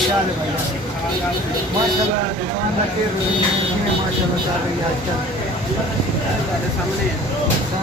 क्या है भैया, माशाल्लाह दुकान रखे माशाल्लाह चल रही है आजकल सामने। अच्छा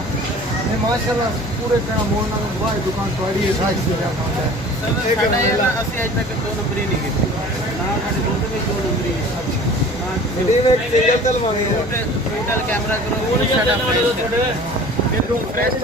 नहीं माशाल्लाह पूरे तरह मोड़ना तो वाह दुकान थोड़ी है साइज से क्या होता है। एक ਅਸੀਂ ਅੱਜ ਤੱਕ 2 ਨੰਬਰ ਹੀ ਨਹੀਂ ਕੀਤੀ ਨਾ ਸਾਡੇ ਦੁੱਧ ਵਿੱਚ 2 ਨੰਬਰ ਹੀ ਹੈ। ਇਹਦੇ ਵਿੱਚ ਸਿੰਗਲ ਤਲਵਾਂਗੇ ਟੋਟਲ ਕੈਮਰਾ ਕਰੋ ਉਹ ਸਾਡਾ ਬਿਲਕੁਲ ਫਰੈਸ਼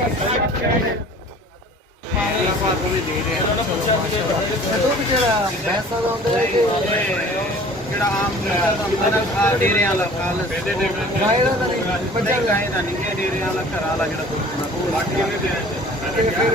ਆਪਾਂ ਨੂੰ ਦੇ ਰਹੇ ਹਾਂ। तो भी ਜਿਹੜਾ ਪੈਸਾ ਲਾਉਂਦੇ ਨੇ ਜਿਹੜਾ ਆਮ ਹੁੰਦਾ ਨਾ ਆ ਡੇਰਿਆਂ ਵਾਲਾ ਕਾਲ ਗਾਇ ਦਾ ਨਹੀਂ ਬੱਚਾ ਗਾਇ ਦਾ ਨਹੀਂ ਇਹ ਡੇਰਿਆਂ ਵਾਲਾ ਘਰ ਵਾਲਾ ਜਿਹੜਾ ਉਹ ਲਾਟੀ ਨੇ ਤੇ ਫਿਰ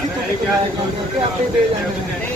ਕਿਤੋਂ ਆਪੇ ਦੇ ਜਾਂਦੇ ਨੇ।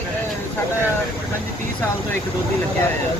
ਸਾਡਾ 25-30 ਸਾਲ ਤੋਂ ਇੱਕ ਦੁੱਧ ਹੀ ਲੱਗਿਆ ਹੋਇਆ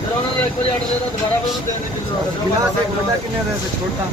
ਫਿਰ ਉਹਨਾਂ ਦਾ 1 ਵਜੇ ਦਾ ਦੁਬਾਰਾ ਉਹਨੂੰ ਦੇਣ ਦੀ ਜ਼ਰੂਰਤ ਹੈ। ਗਿਲਾਸ ਇੱਕ ਵੱਡਾ ਕਿੰਨੇ ਦਾ ਤੇ ਛੋਟਾ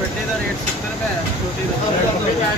ਵੱਡੇ ਦਾ ਰੇਟ 70 रुपये है छोटे का।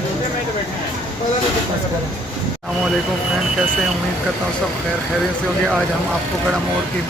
अस्सलामुअलैकुम फ्रेंड, कैसे हैं? उम्मीद करता हूँ सब खैर खैरियत से होंगे। आज हम आपको गड़ा मोड़ की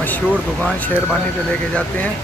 मशहूर दुकान शेरबानी पे लेके जाते हैं।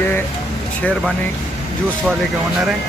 ये शेरबानी जूस वाले के ओनर हैं।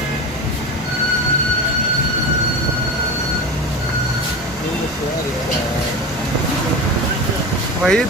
वहीद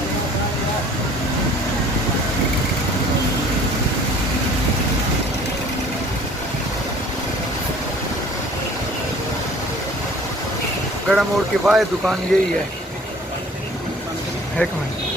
गड़ा मोड़ की वाह दुकान यही है। एक मिनट